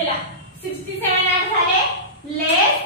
केला. 67 ऍड झाले लेस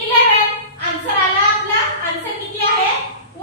11. आन्सर आला आपला. आन्सर किती आहे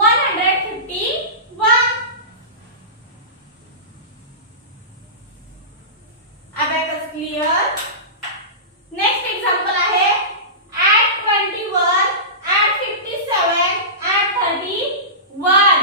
151. Abacus clear. नेक्स्ट एक्झाम्पल आहे add 21 add 57 add 31.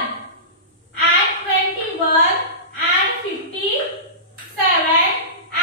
Add 21 add 57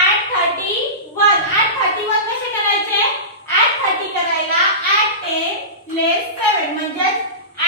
add 31. Add 31 कसे करायचे? ऍड 30 करायला ऍड 10 लेस 7 म्हणजे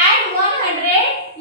ऍड 100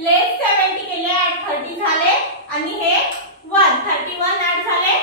लेस 70 केले ऍड 30 झाले आणि हे 131 ऍड झाले.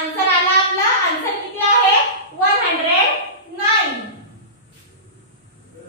आन्सर आला आपला. आन्सर किती आहे 109.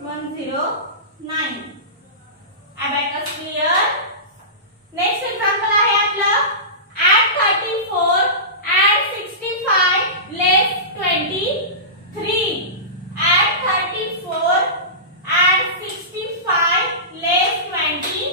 109. Abacus clear. नेक्स्ट एक्झाम्पल आहे आपलं add 34 add 65 less 23. Add 34 add 65 less 23.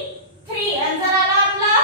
Answer आला आपला.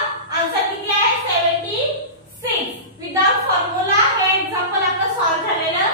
आन्सर किती आहे 76. विदाउट फॉर्म्युला हे एक्झाम्पल आपलं सॉल्व्ह झालेलं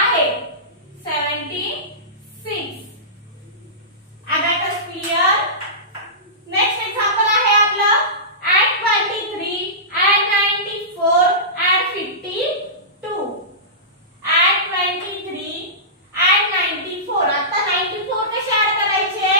आहे. 76. Abacus clear. नेक्स्ट एक्झाम्पल आहे आपलं add 23 add 94 add 52. Add 23 add 94. आता 94 कसे ऍड करायचे?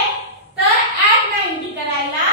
तर ऍड 90 करायला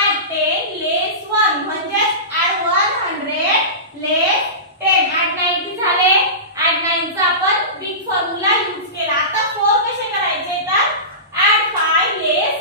ऍड 10 लेस 1 म्हणजे ऍड 100 लेस 10. ऍड 90 झाले. ऍड 9 चा आपण बिग फॉर्म्युला यूज केला. आता 4 कसे करायचे? तर ऍड 5 लेस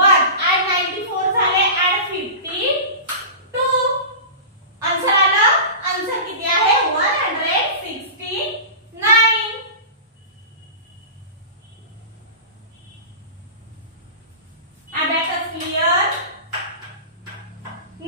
1. ऍड 94 झाले ऍड 52. आन्सर आला. आन्सर किती आहे 169. Abacus clear.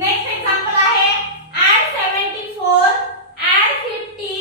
नेक्स्ट एक्झाम्पल आहे add 74 add 50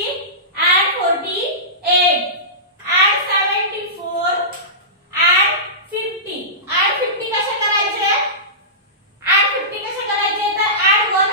add 48. Add 74 add 50. Add 50 कसे करायचे? ऍड 50 कसे करायचे? तर ऍड 100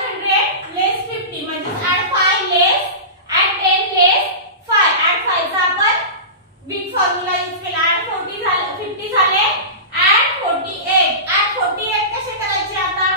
लेस 50 म्हणजे add 5 less add 10 less 5. Add 5 चा आपण बिग फॉर्म्युला यूज केला. ऍड 40 झाले 50 झाले ऍड 48. ऍड 48 कसे करायचे? आता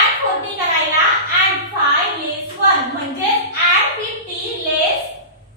ऍड 40 करायला ऍड 5 लेस 1 म्हणजे ऍड 50 लेस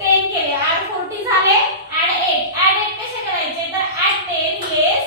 10 केले. ऍड 40 झाले ऍड 8. ऍड 8 कसे करायचे? तर ऍड 10 लेस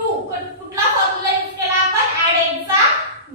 2. कुठला फॉर्म्युला यूज केला आपण? ऍड 8 चा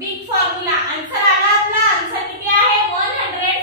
बिग फॉर्म्युला. आन्सर आला आपला. आन्सर किती आहे 172.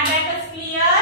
Abacus clear.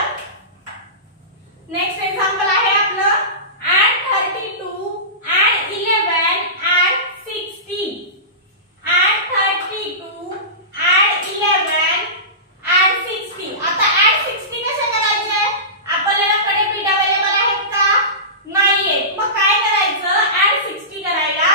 नेक्स्ट एक्झाम्पल आहे आपलं add 32 add 11 add 60. Add 32 add 11 add 60. आता ऍड 60 कसे करायचे? आपल्याकडे बीट अवेलेबल आहेत का? नाहीये. मग काय करायचं? ऍड 60 करायला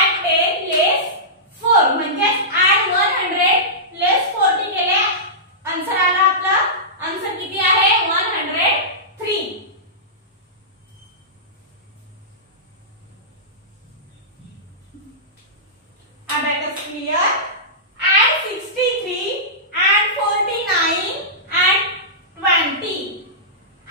ऍड 10 लेस 4 म्हणजे ऍड 100 लेस 40 केले. आन्सर आला आपला. आन्सर किती आहे 103. Abacus clear.